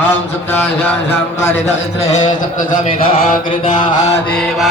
ॐ सप्ताशां परिधस्त्रे सप्तसमिधा कृताः देवा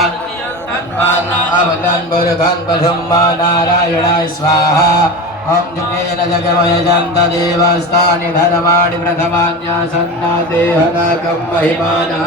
तन्मान् पुरुषं पशुं वा नारायणाय स्वाहा ॐ जपेन जगमयजन्त देवस्तानि धर्माणि प्रथमान्यासन्नादेहनाकं महिमानः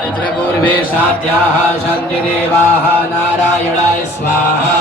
तत्र पूर्वे साध्याः सन्ति देवाः नारायणाय स्वाहा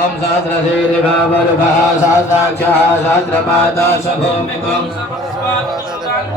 ॐ सहस्रशीर्षः सहस्राक्षः सहस्रपादः सभूमिकं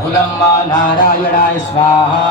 कुलं मा नारायणाय स्वाहा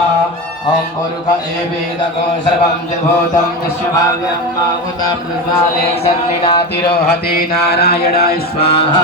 ॐ पुरुष एवेदको सर्वं जभूतं यस्य भाव्यं मा उतं प्रसादे सन्निनातिरोहति नारायणाय स्वाहा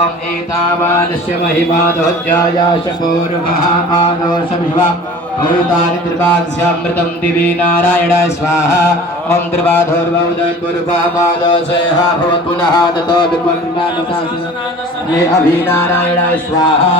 ॐ एतावानस्य महिमा दोज्जायाश पूर्वः मानो समिवा भूतानि त्रिपादस्यामृतं दिवि नारायणाय स्वाहा ॐ त्रिपादोर्वौदय पूर्वः मानो सेहा भवतु पुनः ततो विक्वन्नामसासि अभि नारायणाय स्वाहा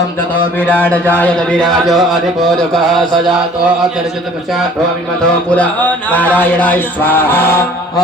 ॐ ततो विराट जायत विराजो अधिपोदकः सजातो अतिर्जित पश्चातो विमतो पुरा नारायणाय स्वाहा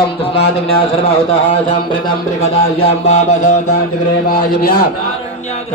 ॐ तस्मात् विनाशर्वहुतः सम्भृतं मृगदास्यां बाबधोताञ्जग्रेवायुभ्यां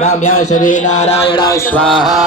राम्या श्री नारायणाय स्वाहा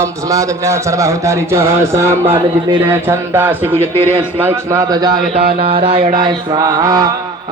ॐ तस्मात् विनाशर्वहुतारिचः सामान्यजितिरे छन्दासि कुजतिरे स्मैक्ष्मात् जायता नारायणाय स्वाहा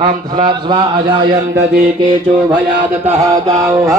ॐ तस्मात् स्वा अजायन्त केचो भयादतः गावः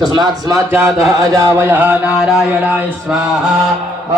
तस्मात् स्माज्जातः अजावयः नारायणाय स्वाहा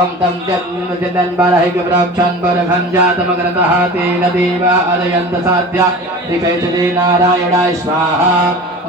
ॐ तं जन्मजनन् बलहिक प्रक्षन् परखं जातमग्रतः तेन देवा अदयन्त साध्या दिपेचते नारायणाय स्वाहा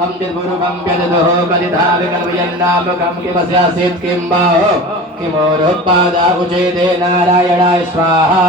ॐ जिद्पुरुषं व्यदधुः कदिधा विकल्पयन्नामकं किमस्यासीत् किं बाहो किमोरुपादा उचेते नारायणाय स्वाहा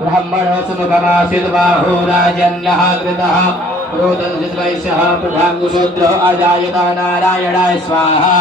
ब्राह्मणो सुमुखमासीत् बाहो राजन्यः कृतः रोदनजिद्वैश्यः प्रधानशूद्रो अजायता नारायणाय स्वाहा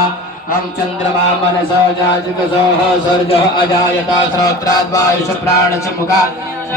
ॐ चन्द्रमा मनसो जाजकसोः सूर्यः अजायता श्रोत्राद् वायुष प्राणस्य मुखा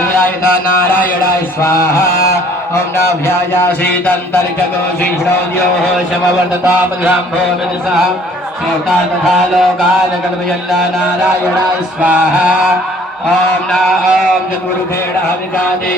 अजायता नारायणाय स्वाहा ॐ नाभ्याजासीदन्तर्गो शीघ्रोद्योः समवर्ततामध्याम्भो विदुषः श्रोता तथा लोकान् कल्पयन्ना नारायणाय स्वाहा ॐ जगुरुखेण हविषादे